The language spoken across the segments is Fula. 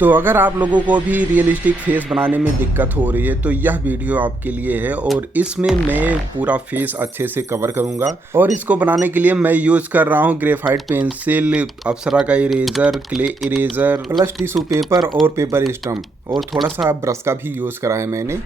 तो अगर आप लोगों को भी रियलिस्टिक फेस बनाने में दिक्कत हो रही है तो यह वीडियो आपके लिए है और इसमें मैं पूरा फेस अच्छे से कवर करूंगा। और इसको बनाने के लिए मैं यूज़ कर रहा हूं ग्रेफाइट पेंसिल, अप्सरा का eraser, clay eraser plus tissue paper और पेपर स्टम्प और थोड़ा सा ब्रश का भी यूज़ करा है मैंने।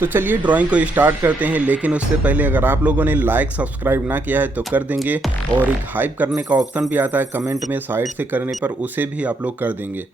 तो चलिए ड्राइंग को स्टार्ट करते हैं, लेकिन उससे पहले अगर आप लोगों ने लाइक सब्सक्राइब ना किया है तो कर देंगे। और एक हाइप करने का ऑप्शन भी आता है कमेंट में साइड से करने पर, उसे भी आप लोग कर देंगे।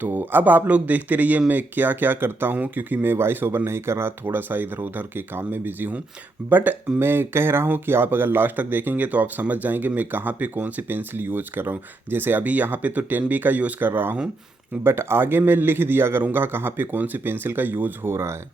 तो अब आप लोग देखते रहिए मैं क्या क्या करता हूँ, क्योंकि मैं वॉइस ओवर नहीं कर रहा, थोड़ा सा इधर उधर के काम में बिजी हूँ। बट मैं कह रहा हूँ कि आप अगर लास्ट तक देखेंगे तो आप समझ जाएंगे मैं कहाँ पे कौन सी पेंसिल यूज़ कर रहा हूँ। जैसे अभी यहाँ पे तो 10B का यूज़ कर रहा हूँ, बट आगे मैं लिख दिया करूँगा कहाँ पे कौन सी पेंसिल का यूज़ हो रहा है।